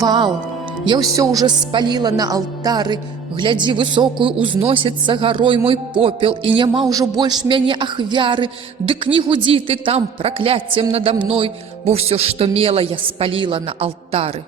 Вал, я ўсё ўжо спаліла на алтары, глядзі, высокую узносіцца гарой мой попел, і няма ўжо больш мяне ахвяры, дык не гудзі ты там пракляццем надо мной, бо ўсё, што мела, я спаліла на алтары.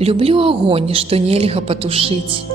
Люблю агонь, што нельга патушыць,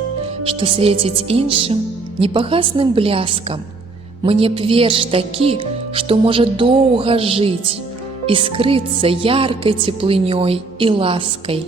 што свеціць іншым непагасным бляскам. Мне б верш такі, што можа доўга жыць, іскрыцца яркай цеплынёй і ласкай.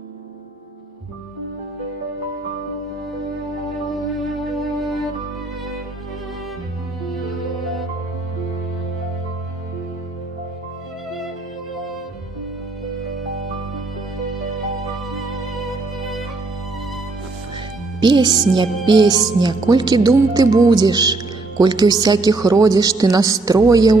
Песня, песня, колькі дум ты будзеш, колькі ўсякіх родзіш ты настрояў,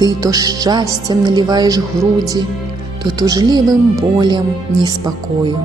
ты то шчасцем наліваеш грудзі, то тужлівым болем неспакою.